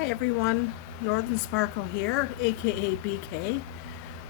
Hi everyone, Northern Sparkle here, aka BK.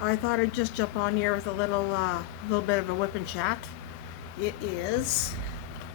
I thought I'd just jump on here with a little bit of a whip and chat. It is,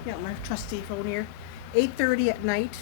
my trusty phone here, 8:30 at night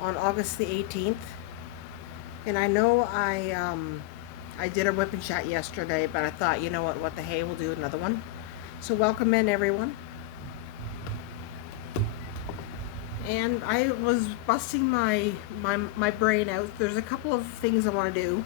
on August the 18th. And I know I did a whip and chat yesterday, but I thought, you know what the hey, we'll do another one. So welcome in everyone. And I was busting my brain out. There's a couple of things I want to do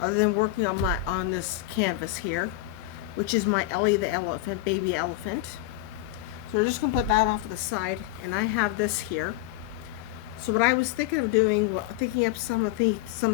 other than working on this canvas here, which is my Ellie the elephant, baby elephant. So we're just gonna put that off to the side, and I have this here. So what I was thinking of doing, thinking up some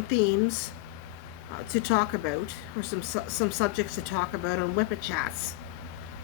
themes to talk about, or some subjects to talk about on Whip It Chats,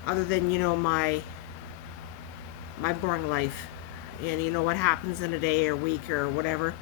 other than my boring life. And what happens in a day or week or whatever.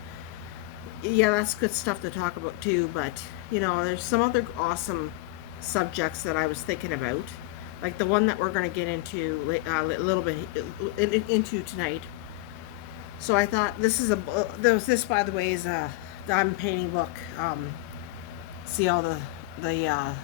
Yeah, that's good stuff to talk about too, but there's some other awesome subjects that I was thinking about, like the one that we're going to get into a little bit into tonight. So I thought this by the way is a diamond painting book. See all the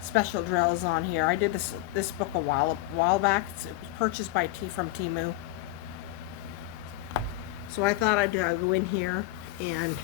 special drills on here. I did this book a while back. It was purchased by from Temu. So I thought I'd go in here, and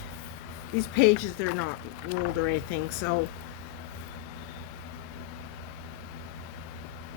these pages, they're not ruled or anything, so.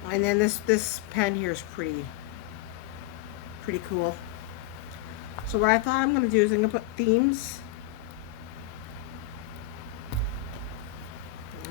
And then this pen here is pretty cool. So what I thought I'm going to do is I'm going to put themes.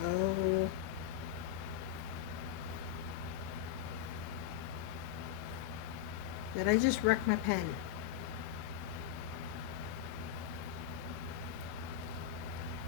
Oh. Did I just wreck my pen?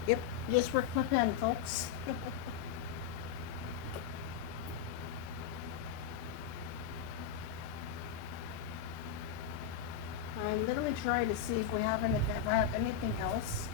Yep, just wrecked my pen, folks. I'm literally trying to see if I have anything else.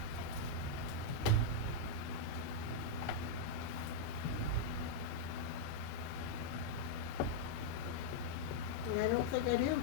And I don't think I do.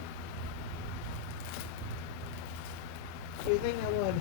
Do you think I would?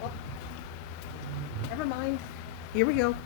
Oh, never mind. Here we go.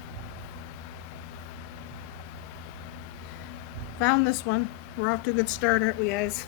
Found this one. We're off to a good start, aren't we, guys?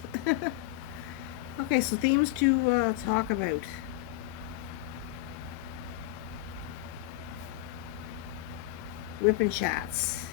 Okay, so themes to talk about. Whip and chats.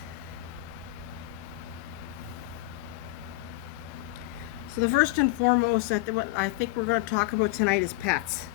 So the first and foremost, what I think we're going to talk about tonight is pets.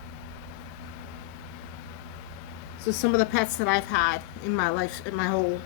So some of the pets that I've had in my life, in my whole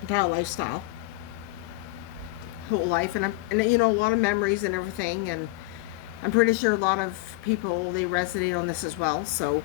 entire lifestyle, whole life, and a lot of memories and everything, and I'm pretty sure a lot of people, they resonate on this as well. So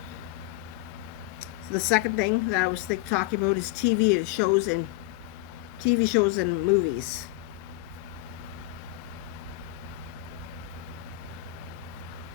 the second thing that I was talking about is TV shows and movies.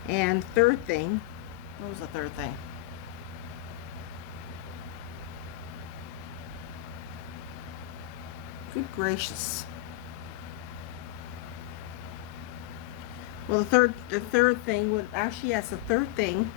And third thing, what was the third thing? Good gracious. Well, the third thing would actually, yes, the third thing,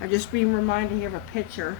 I've just been reminded here of a picture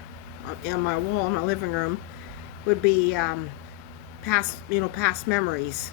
on my wall in my living room, would be past memories.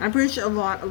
I'm pretty sure a lot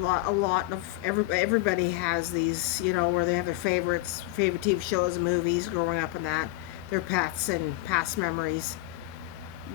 of everybody has these, where they have their favorite TV shows and movies growing up, and that their pets and past memories.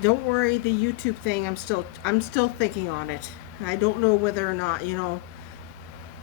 Don't worry, the YouTube thing, I'm still thinking on it. I don't know whether or not,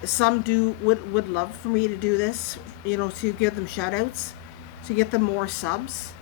some would love for me to do this, to give them shout outs, to get them more subs.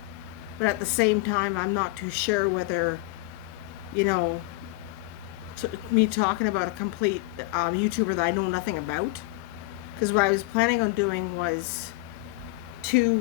But at the same time, I'm not too sure whether, me talking about a complete YouTuber that I know nothing about. Because what I was planning on doing was two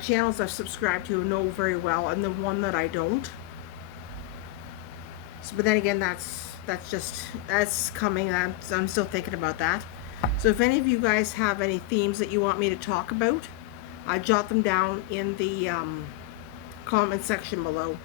channels I've subscribed to and know very well, and the one that I don't. So, but then again, that's coming. I'm still thinking about that. So if any of you guys have any themes that you want me to talk about, I jot them down in the comment section below.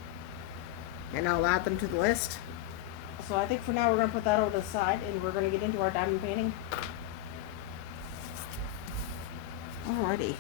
and I'll add them to the list. So I think for now we're going to put that over to the side, and we're going to get into our diamond painting. Alrighty.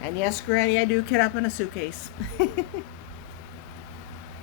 And yes, Granny, I do kit up in a suitcase.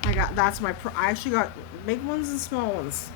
I actually got big ones and small ones.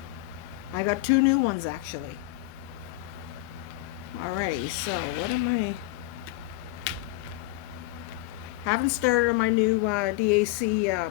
I got 2 new ones actually. Alrighty, so what am I... Haven't started on my new DAC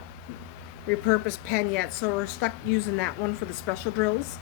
repurposed pen yet, so we're stuck using that one for the special drills.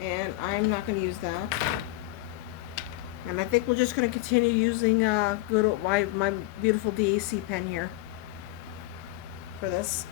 And I'm not going to use that. And I think we're just going to continue using good old, my beautiful DAC pen here for this.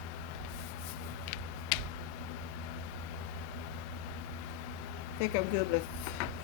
I think I'm good with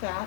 that.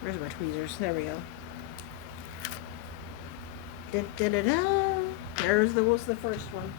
Where's my tweezers? There we go. Dun, dun, dun, dun. Was the first one.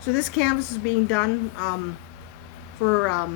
So this canvas is being done for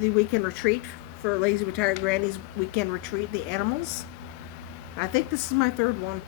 the weekend retreat, for Lazy Retired Granny's weekend retreat, the animals. I think this is my 3rd one.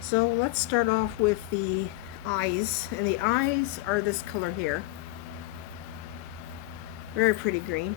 So let's start off with the eyes, and the eyes are this color here. Very pretty green.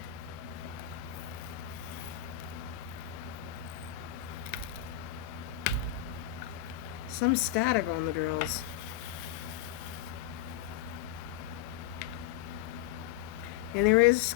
Some static on the drills. And there is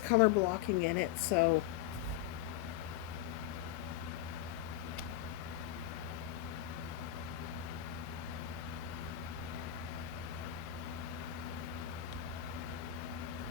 color blocking in it, so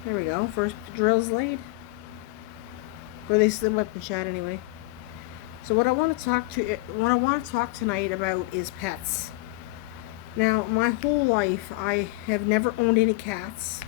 there we go. First drill's laid. Or at least the WIP and chat anyway. So what I want to talk tonight about is pets. Now, my whole life I have never owned any cats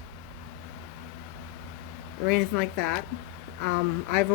or anything like that. My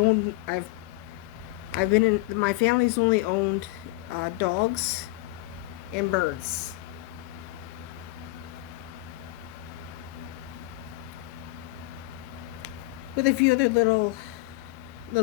family's only owned dogs and birds. With a few other little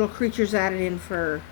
creatures added in for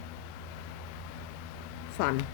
fun.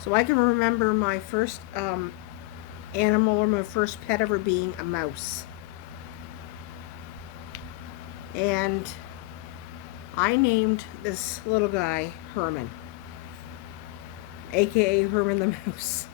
So I can remember my first animal or my first pet ever being a mouse. And I named this little guy Herman, aka Herman the Mouse.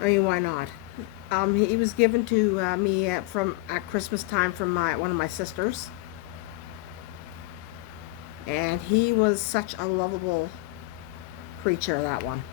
I mean, why not? He was given to me at Christmas time from one of my sisters. And he was such a lovable creature, that one.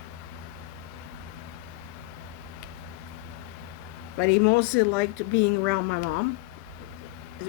But he mostly liked being around my mom.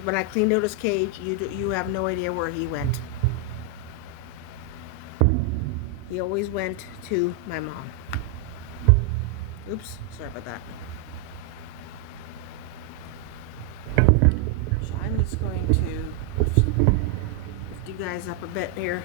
When I cleaned out his cage, you have no idea where he went. He always went to my mom. Oops, sorry about that. So I'm just going to lift you guys up a bit here.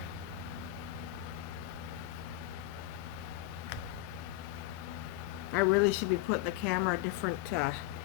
I really should be putting the camera a different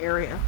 area.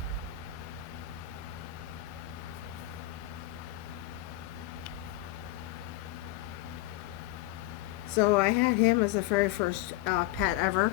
So I had him as the very first pet ever.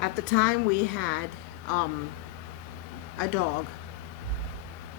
At the time we had a dog.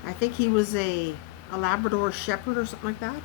I think he was a Labrador Shepherd or something like that.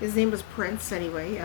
His name was Prince anyway.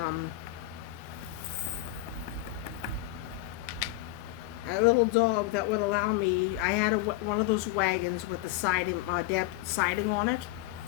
A little dog that would allow me, I had one of those wagons with the siding on it.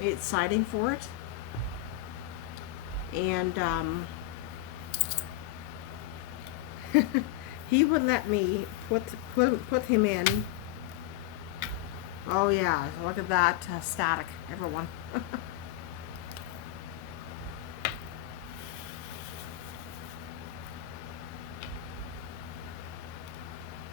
It's siding for it. And he would let me put him in. Oh yeah, look at that static, everyone.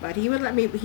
But he would let me put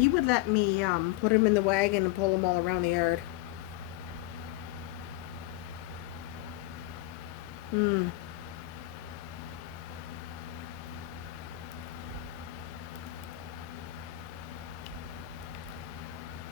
him in the wagon and pull him all around the yard.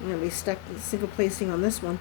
I'm going to be stuck single placing on this one.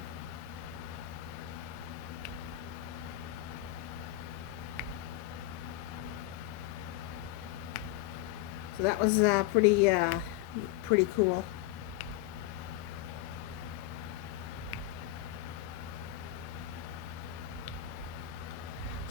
So that was pretty cool.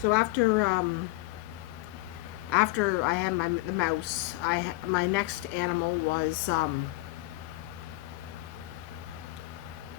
So after I had the mouse, my next animal was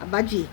a budgie.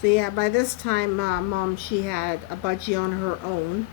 So yeah, by this time, Mom, she had a budgie on her own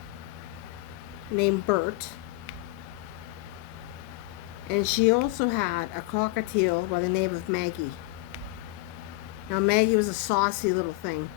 named Bert. And she also had a cockatiel by the name of Maggie. Now Maggie was a saucy little thing.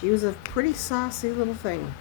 She was a pretty saucy little thing.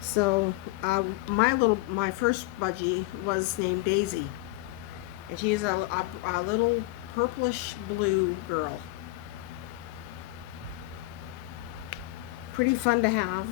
So my first budgie was named Daisy, and she's a little purplish blue girl. Pretty fun to have.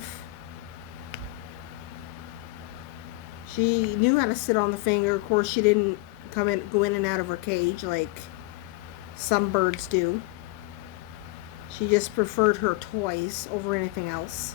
She knew how to sit on the finger. Of course, she didn't go in and out of her cage like some birds do. She just preferred her toys over anything else.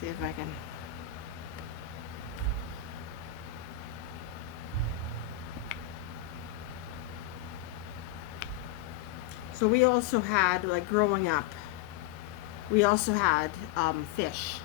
See if I can. So we also had, like growing up, we also had fish.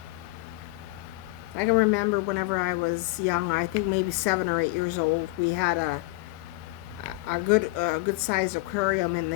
I can remember whenever I was young, I think maybe 7 or 8 years old, we had a good sized aquarium in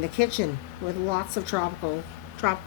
the kitchen with lots of tropical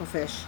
fish.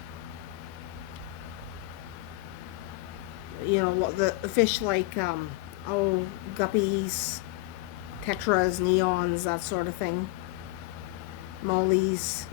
You know, the fish like guppies, tetras, neons, that sort of thing, mollies.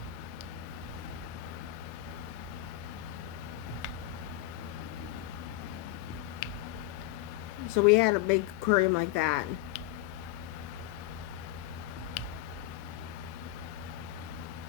So we had a big aquarium like that.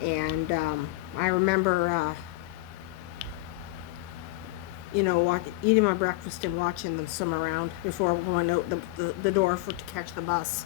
And I remember, you know, eating my breakfast and watching them swim around before going out the door to catch the bus.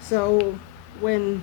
So when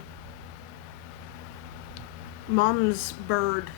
Mom's bird,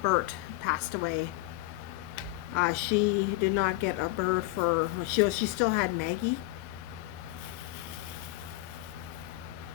Bert, passed away, she did not get a bird for, she still had Maggie.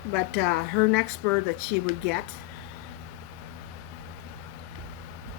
But her next bird that she would get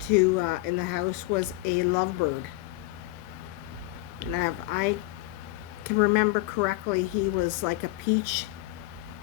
in the house was a lovebird. And I can remember correctly, he was like a peach,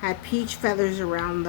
had peach feathers around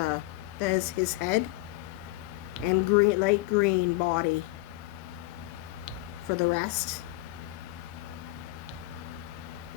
his head, and light green body for the rest.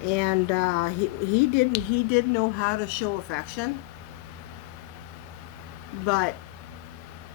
And he did know how to show affection, but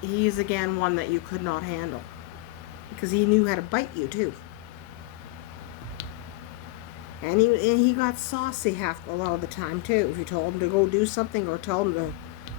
he's again one that you could not handle, because he knew how to bite you too. And he got saucy a lot of the time too. If you told him to go do something or told him to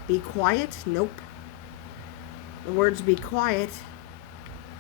be quiet, nope. The words "be quiet"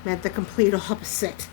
meant the complete opposite.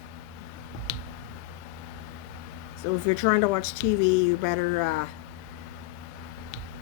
So if you're trying to watch TV, you better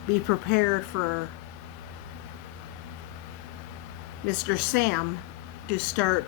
be prepared for Mr. Sam to start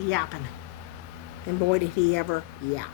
yapping. And boy, did he ever yap.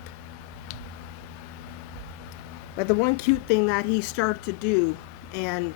But the one cute thing that he started to do, and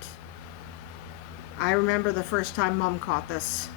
I remember the first time Mom caught this,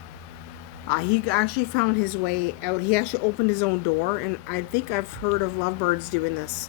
he actually found his way out. He actually opened his own door, and I think I've heard of lovebirds doing this.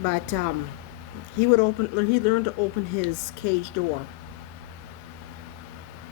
But he learned to open his cage door.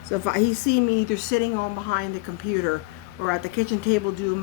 So if he see me either sitting on behind the computer or at the kitchen table doing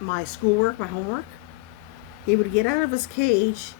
my schoolwork, my homework, he would get out of his cage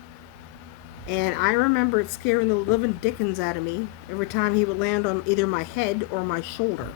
And I remember it scaring the living dickens out of me every time he would land on either my head or my shoulder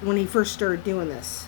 when he first started doing this.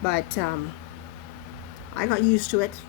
But I got used to it.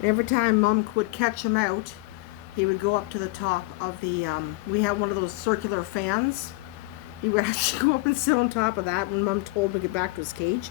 And every time Mom would catch him out, he would go up to the top of the, we have one of those circular fans. He would actually go up and sit on top of that when Mom told him to get back to his cage.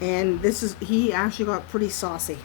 And he actually got pretty saucy.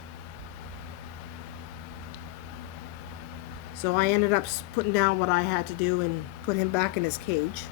So I ended up putting down what I had to do and put him back in his cage.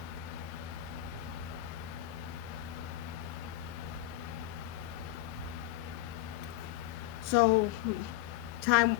So time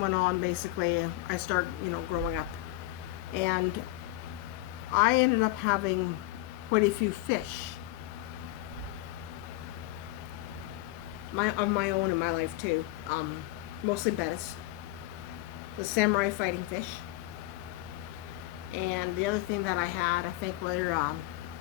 went on. Basically, I started, growing up, and I ended up having quite a few fish of my own in my life too. Mostly bettas, the samurai fighting fish, and the other thing that I had, I think, were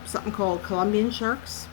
something called Colombian sharks.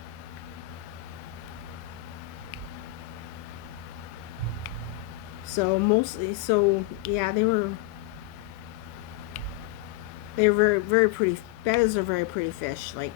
So yeah, they were very, very pretty. Bettas are very pretty fish. Like,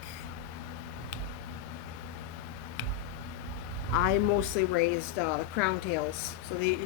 I mostly raised the crown tails, so they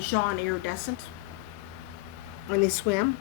shone iridescent when they swam,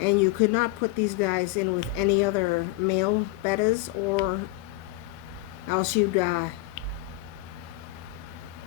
and you could not put these guys in with any other male bettas, or else you'd have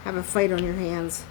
a fight on your hands.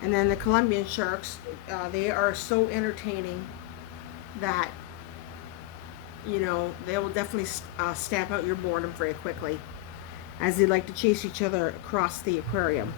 And then the Colombian sharks, they are so entertaining that, they will definitely stamp out your boredom very quickly, as they like to chase each other across the aquarium.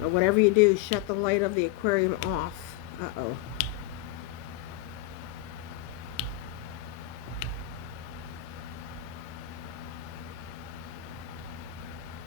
But whatever you do, shut the light of the aquarium off. Uh-oh.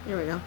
There we go.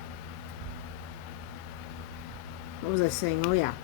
What was I saying? Oh, yeah.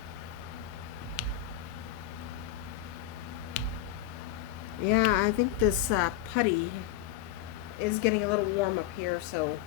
Yeah, I think this putty is getting a little warm up here, so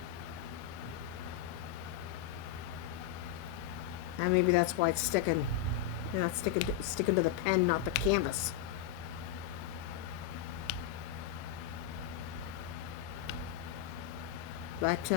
maybe that's why it's sticking. You're not sticking to the pen, not the canvas. But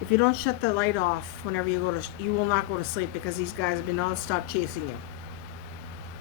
if you don't shut the light off whenever you will not go to sleep, because these guys have been non-stop chasing you.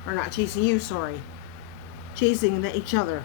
Or not chasing you, sorry. Chasing each other.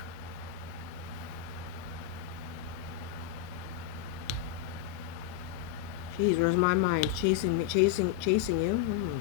Jeez, where's my mind? Chasing you?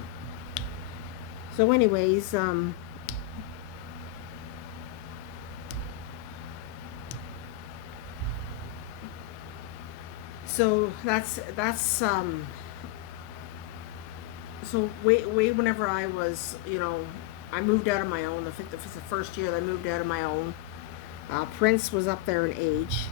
So anyways, so that's so way whenever I was, I moved out on my own. I think this was the first year that I moved out on my own. Prince was up there in age.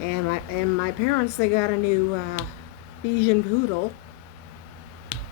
And my parents, they got a new Bichon poodle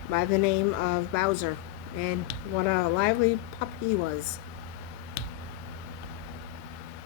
by the name of Bowser. And what a lively pup he was.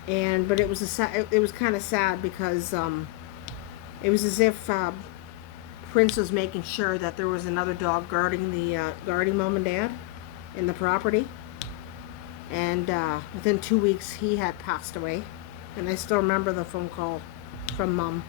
But it was it was kind of sad, because it was as if Prince was making sure that there was another dog guarding Mom and Dad in the property. And within 2 weeks, he had passed away. And I still remember the phone call from Mom.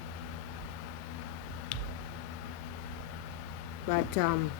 But and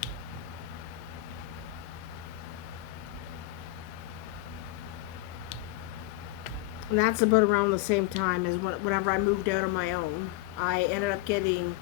that's about around the same time as whenever I moved out on my own. I ended up getting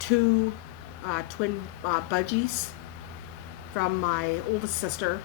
2 twin budgies from my oldest sister,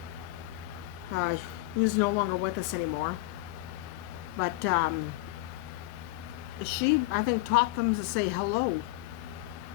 who's no longer with us anymore. But she, I think, taught them to say hello.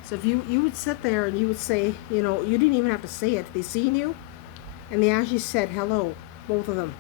So if you would sit there and you would say, you didn't even have to say it. They seen you, and they actually said hello, both of them.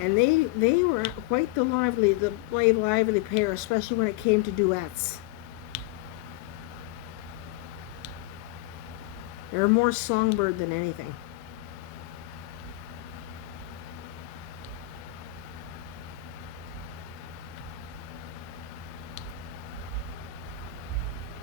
And they were quite lively pair, especially when it came to duets. They were more songbird than anything.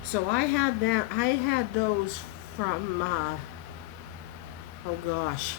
So I had those from, oh gosh.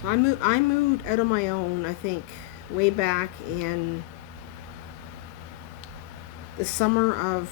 So I moved out on my own, I think, way back in the summer of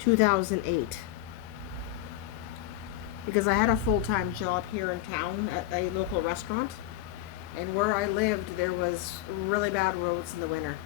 2008. Because I had a full-time job here in town at a local restaurant. And where I lived, there was really bad roads in the winter.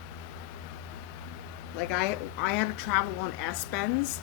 Like, I had to travel on S-bends,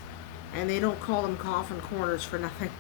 and they don't call them coffin corners for nothing.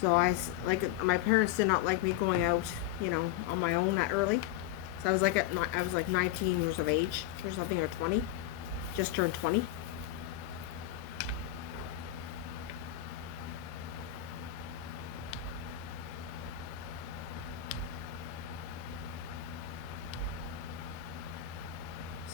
So my parents did not like me going out, on my own that early. So I was like 19 years of age or something, or 20. Just turned 20.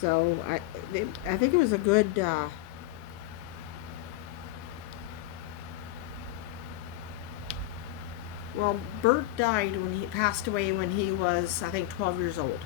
So I think it was a good, well, Bert died when he passed away when he was, I think, 12 years old.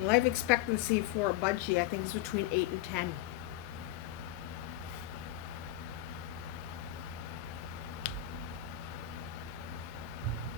Life expectancy for a budgie, I think, is between 8 and 10.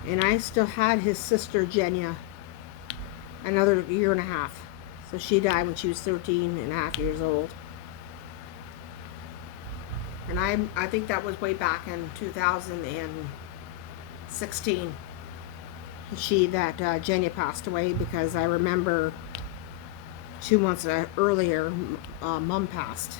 And I still had his sister, Jenya, another year and a half. So she died when she was 13 and a half years old. And I think that was way back in 2016. Jenya passed away, because I remember 2 months earlier, Mom passed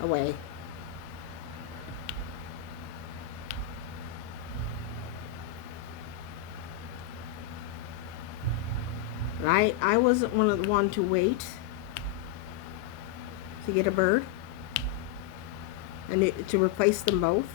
away. And I wasn't one to wait to get a bird and to replace them both.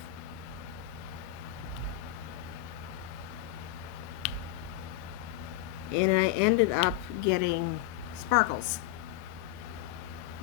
And I ended up getting Sparkles.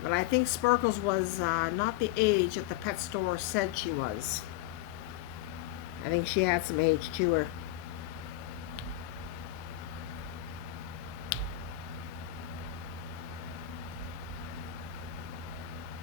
But I think Sparkles was not the age that the pet store said she was. I think she had some age to her.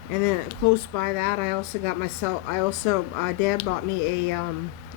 And then close by that, I also got myself, Dad bought me a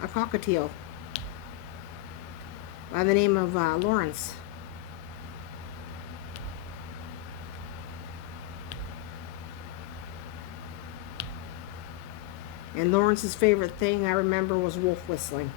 cockatiel by the name of Lawrence. And Lawrence's favorite thing, I remember, was wolf whistling.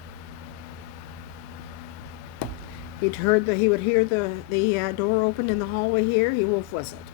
He would hear the door open in the hallway here, he wolf whistled.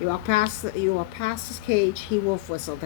You walk past his cage, he wolf whistled.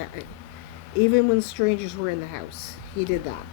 Even when strangers were in the house, he did that.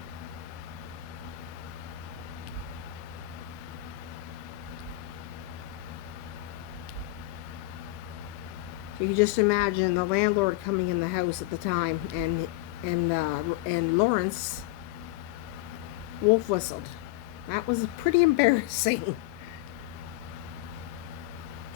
So you can just imagine the landlord coming in the house at the time, and Lawrence wolf whistled. That was pretty embarrassing.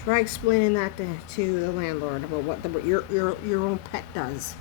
Try explaining that to the landlord about what your own pet does.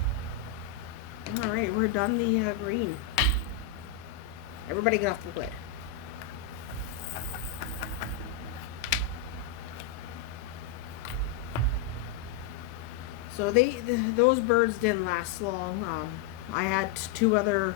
All right, we're done the green. Everybody get off the lid. So those birds didn't last long. I had 3 other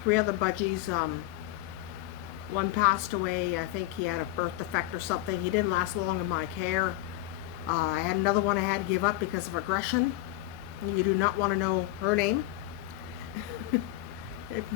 budgies. One passed away. I think he had a birth defect or something. He didn't last long in my care. I had another one I had to give up because of aggression. You do not want to know her name.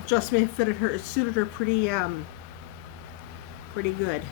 Trust me, it suited her pretty good.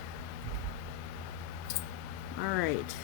All right.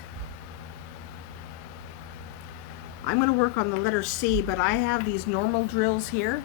I'm going to work on the letter C, but I have these normal drills here.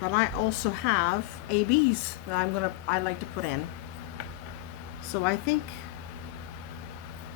But I also have ABs that I like to put in. So I think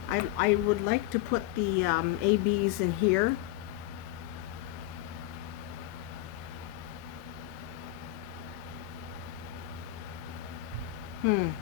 I would like to put the ABs in here. Let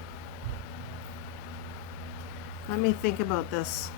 me think about this.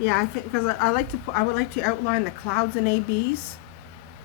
Yeah, I think because I like to put, I would like to outline the clouds in ABs.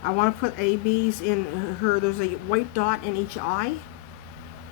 I want to put ABs in her. There's a white dot in each eye,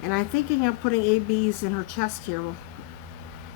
and I'm thinking of putting ABs in her chest here,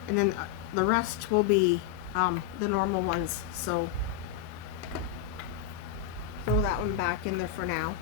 and then the rest will be the normal ones. So throw that one back in there for now.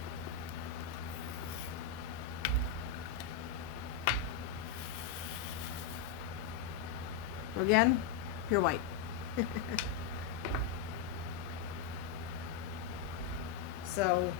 Again, pure white. So,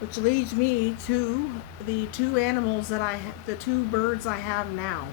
which leads me to the two animals that the two birds I have now.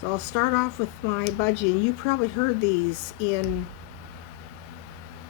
So I'll start off with my budgie, and you probably heard these in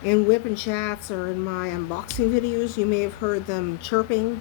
WIP and chats or in my unboxing videos. You may have heard them chirping,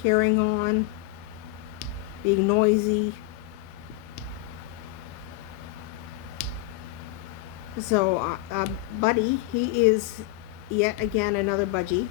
carrying on, being noisy. So Buddy, he is yet again another budgie,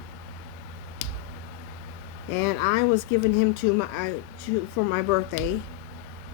and I was given him for my birthday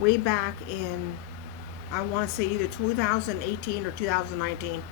way back in, I want to say either 2018 or 2019.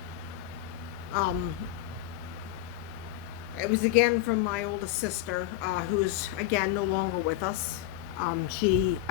It was again from my oldest sister, who's again no longer with us. I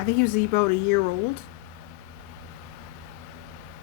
think he was about a year old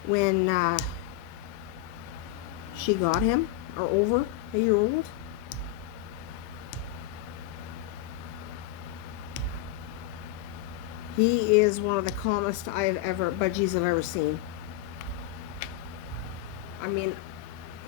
when she got him, or over a year old. He is one of the calmest budgies I've ever seen. I mean,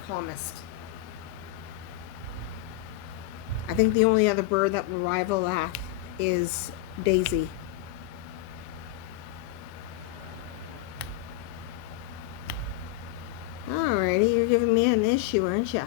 calmest. I think the only other bird that will rival that is Daisy. Alrighty, you're giving me an issue, aren't you?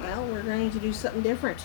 Well, we're going to do something different.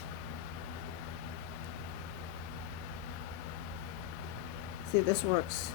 See if this works.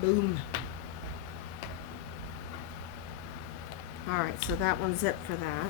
Boom. Alright, so that one's it for that.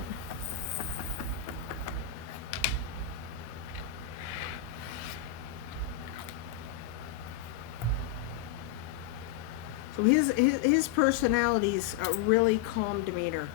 So his personality's a really calm demeanor.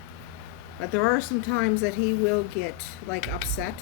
But there are some times that he will get like upset.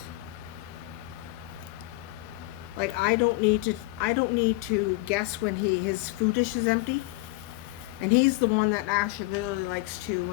Like I don't need to guess when his food dish is empty. And he's the one that actually really likes to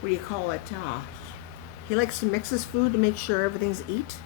what do you call it? He likes to mix his food to make sure everything's eat.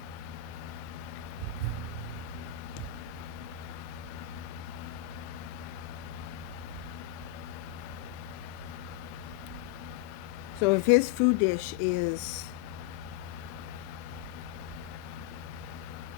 So if his food dish is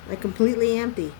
like completely empty,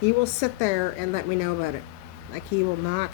he will sit there and let me know about it. Like he will not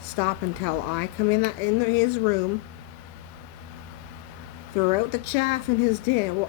stop until I come in his room, throw out the chaff in his dish.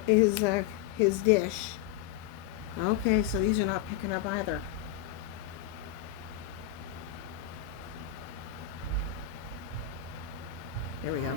Okay, so these are not picking up either. There we go.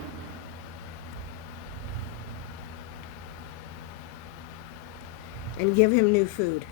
And give him new food.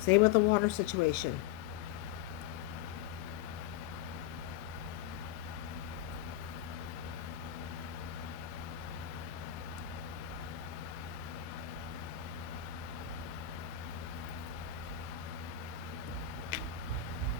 Same with the water situation.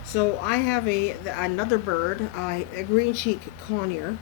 So I have another bird, a green cheek conure.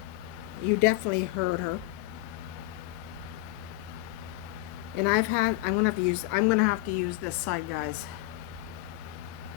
You definitely heard her. And I'm gonna have to use this side, guys.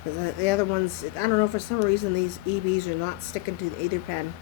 Because the other ones, I don't know, for some reason these EBs are not sticking to either pen.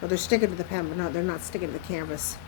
Well, they're sticking to the pen, but no, they're not sticking to the canvas.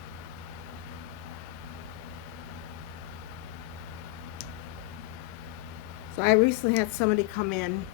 So I recently had somebody come in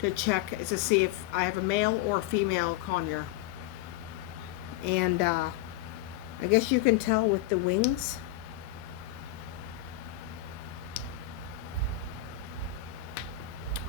to check to see if I have a male or female conure. And I guess you can tell with the wings.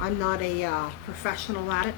I'm not a professional at it.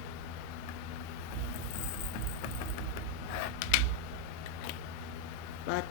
But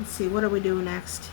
let's see, what do we do next?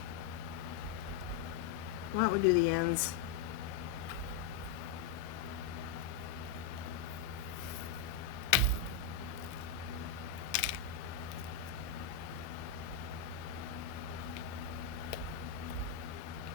Why don't we do the ends?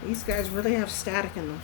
These guys really have static in them.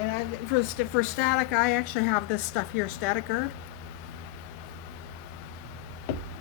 And for static, I actually have this stuff here, static guard.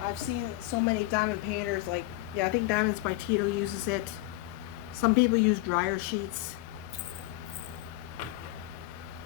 I've seen so many diamond painters, like, yeah, I think Diamonds by Tito uses it. Some people use dryer sheets.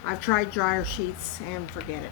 I've tried dryer sheets and forget it.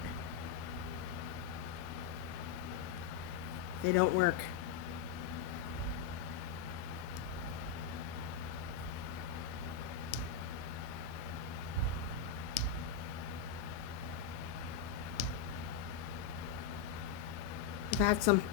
They don't work.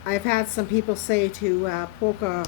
I've had some people say to poke a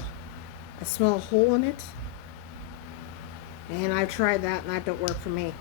small hole in it, and I've tried that and that don't work for me.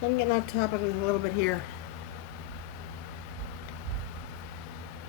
So I'm getting off topic a little bit here.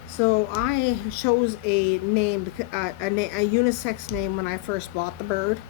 So I chose a name, a unisex name when I first bought the bird,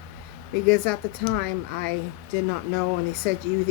because at the time I did not know, and they said you'd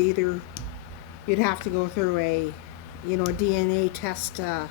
have to go through a DNA test, blah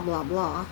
blah blah.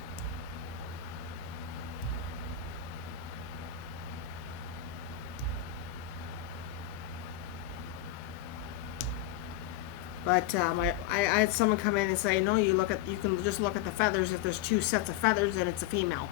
But I had someone come in and say, no, you can just look at the feathers. If there's two sets of feathers, then it's a female.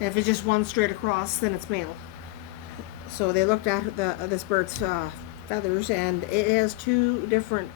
And if it's just one straight across, then it's male. So they looked at this bird's feathers, and it has two different,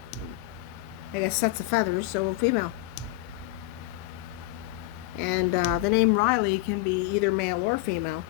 I guess, sets of feathers, so female. And the name Riley can be either male or female.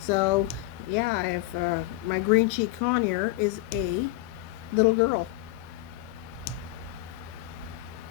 So yeah, if my green cheek conure is a little girl,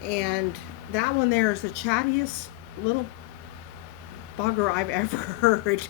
and that one there is the chattiest little bugger I've ever heard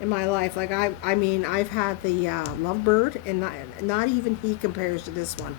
in my life. Like I mean, I've had the lovebird, and not even he compares to this one.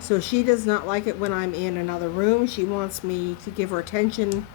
So she does not like it when I'm in another room. She wants me to give her attention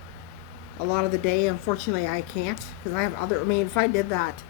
a lot of the day. Unfortunately, I can't, because I have I mean, if I did that,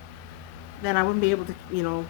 then I wouldn't be able to,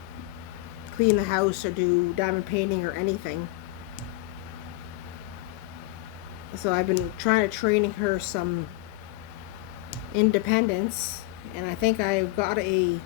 clean the house or do diamond painting or anything. So I've been trying to training her some independence, and I think I've got a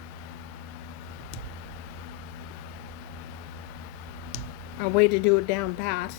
way to do it down pat.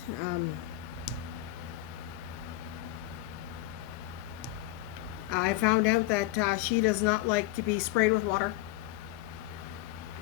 I found out that she does not like to be sprayed with water,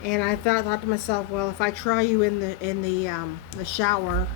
and I thought to myself, well, if I try you in the shower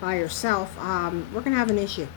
by yourself, we're gonna have an issue.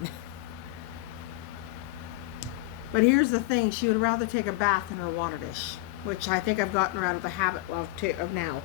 But here's the thing: she would rather take a bath in her water dish, which I think I've gotten her out of the habit of now.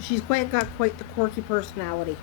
She's got quite the quirky personality.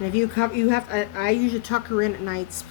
And if I usually tuck her in at nights.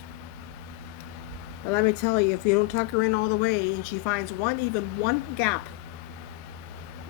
But let me tell you, if you don't tuck her in all the way and she finds even one gap,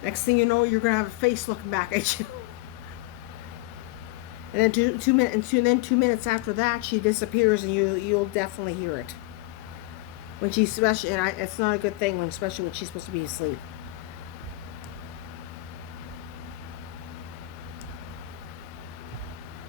next thing you know, you're gonna have a face looking back at you. And then 2 minutes after that, she disappears, and you'll definitely hear it. When she's it's not a good thing especially when she's supposed to be asleep.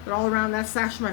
But all around, that's actually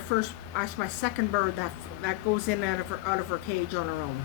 my second bird that goes in out of her cage on her own.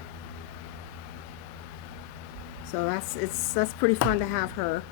So that's pretty fun to have her.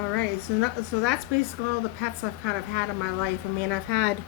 Alright, so that's basically all the pets I've kind of had in my life. I mean, I've had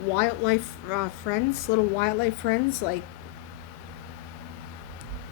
wildlife friends, little wildlife friends. Like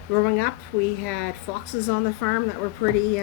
growing up, we had foxes on the farm that were pretty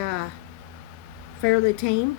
fairly tame.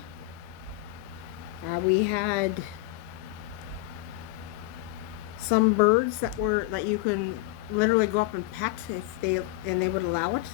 We had some birds that you can literally go up and pet if they would allow it.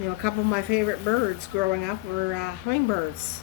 You know, a couple of my favorite birds growing up were hummingbirds.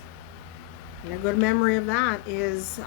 And a good memory of that is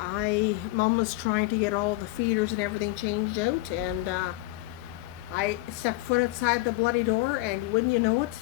Mom was trying to get all the feeders and everything changed out, and I stepped foot outside the bloody door, and wouldn't you know it,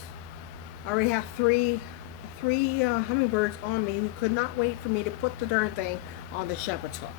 I already have three hummingbirds on me who could not wait for me to put the darn thing on the shepherd's hook.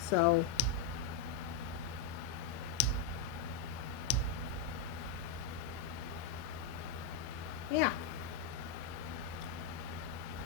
So yeah.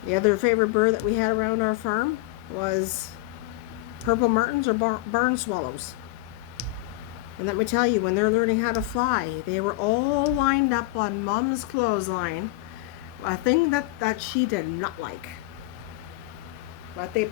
The other favorite bird that we had around our farm was purple martins or barn swallows. And let me tell you, when they're learning how to fly, they were all lined up on Mom's clothesline, a thing that she did not like. But they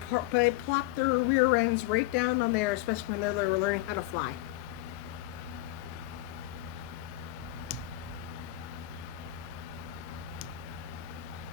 plopped their rear ends right down on there, especially when they were learning how to fly.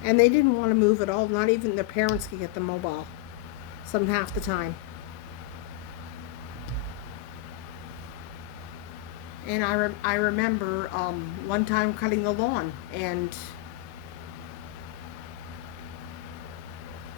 And they didn't want to move at all. Not even their parents could get them mobile. Some half the time. And I remember one time cutting the lawn, and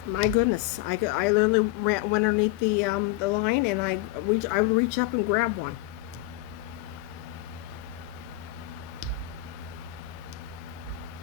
my goodness, I literally went underneath the line, and I would reach up and grab one.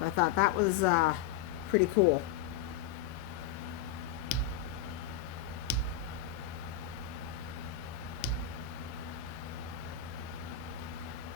I thought that was pretty cool.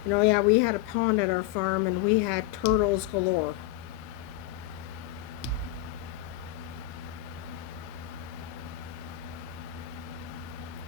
You know, yeah, we had a pond at our farm, and we had turtles galore.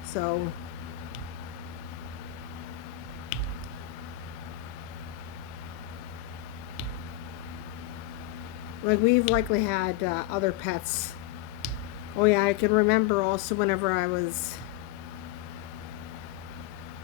So like, we've likely had other pets. Oh yeah, I can remember also whenever I was,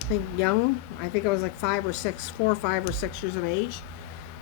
I think, young. I think I was like 5 or 6, 4, 5 or 6 years of age.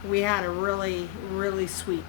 We had a really, really sweet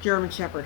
German Shepherd.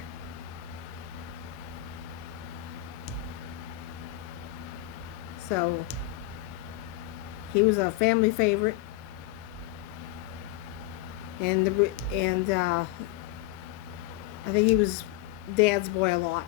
So he was a family favorite, and I think he was Dad's boy a lot.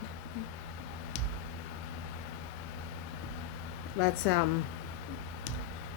That's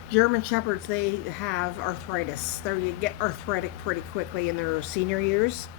German Shepherds, they have arthritis. They get arthritic pretty quickly in their senior years,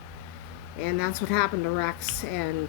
and that's what happened to Rex. And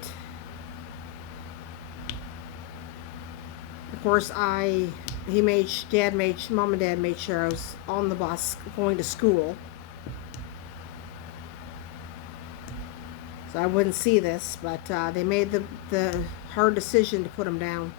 of course, Mom and Dad made sure I was on the bus going to school, so I wouldn't see this. But they made the hard decision to put him down,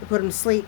to put him to sleep,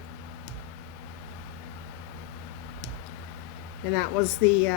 and that was the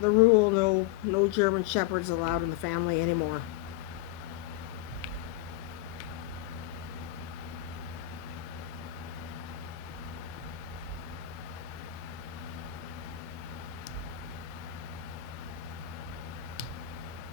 rule. No German Shepherds allowed in the family anymore.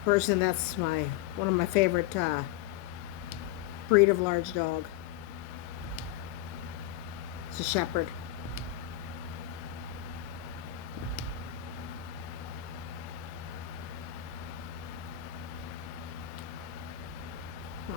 Person, that's one of my favorite breed of large dog. It's a shepherd.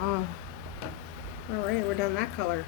Oh, all right, we're done that color.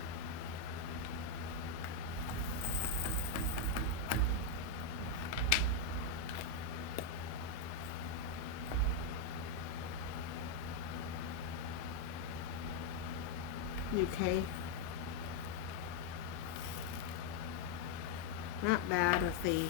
UK. Not bad with the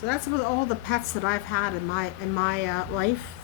So that's about all the pets that I've had in my life.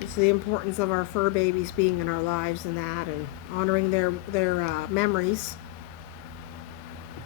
It's the importance of our fur babies being in our lives and that, and honoring their memories,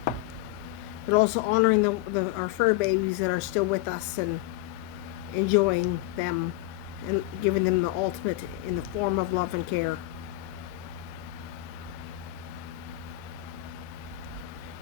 but also honoring our fur babies that are still with us and enjoying them and giving them the ultimate in the form of love and care.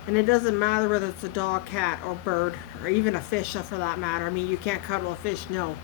And it doesn't matter whether it's a dog, cat, or bird, or even a fish for that matter. I mean, you can't cuddle a fish, no.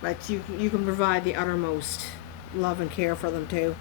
But you can provide the uttermost love and care for them too.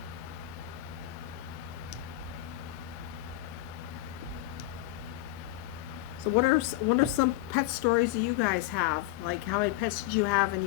So what are some pet stories that you guys have? Like, how many pets did you have in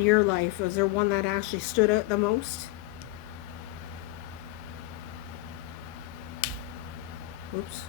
your life? Was there one that actually stood out the most? Oops.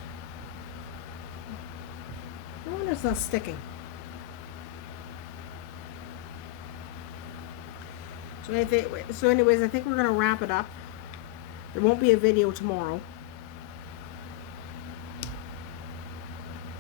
I wonder if it's not sticking. So anyways, I think we're going to wrap it up. There won't be a video tomorrow.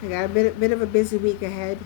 I got a bit of a busy week ahead,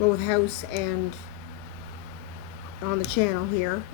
both house and on the channel here.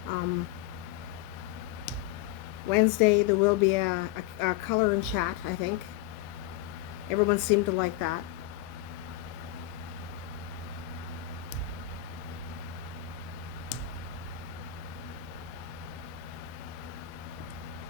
Wednesday there will be a color and chat, I think. Everyone seemed to like that.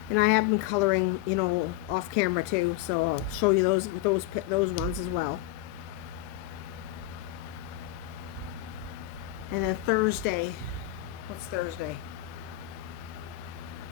And I have been coloring, you know, off camera too, so I'll show you those ones as well. And then Thursday, what's Thursday?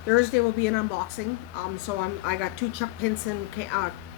Thursday will be an unboxing. So I got 2 Chuck Pinson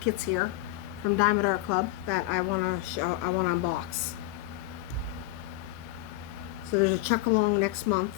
kits here from Diamond Art Club that I want to unbox. So there's a Chuck Along next month.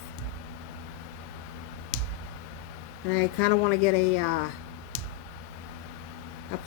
And I kind of want to get a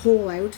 poll out.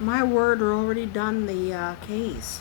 My word, we're already done the K's.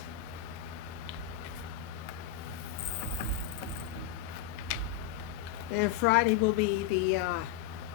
And Friday will be the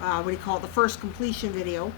what do you call it? The first completion video.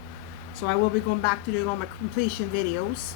So I will be going back to doing all my completion videos.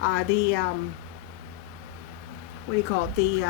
What do you call it?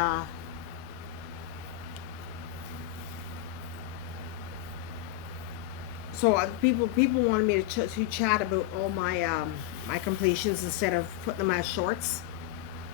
So people wanted me to chat about all my my completions instead of putting them as shorts,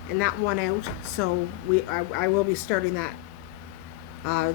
and that won out. So I will be starting that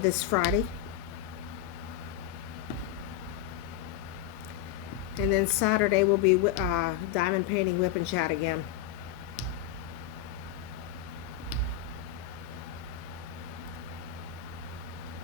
this Friday, and then Saturday will be diamond painting, whip, and chat again.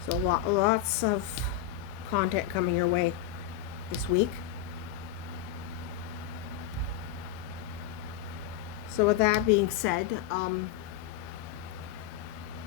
So lots of content coming your way this week. So with that being said,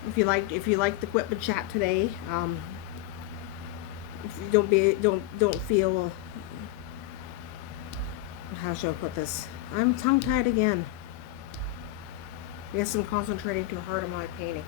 if you liked the whip and chat today, if you don't feel, how should I put this? I'm tongue-tied again. I guess I'm concentrating too hard on my painting.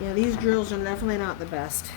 Yeah, these drills are definitely not the best.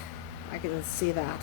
I can see that.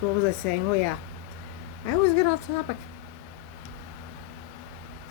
So what was I saying? Oh yeah, I always get off topic.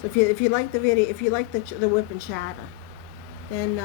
So if you like the video, if you like the whip and chat, then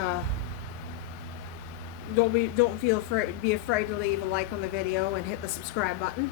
don't be afraid to leave a like on the video and hit the subscribe button.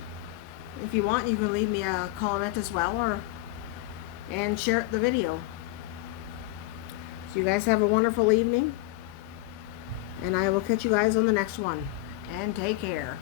If you want, you can leave me a comment as well, and share the video. So you guys have a wonderful evening, and I will catch you guys on the next one. And take care.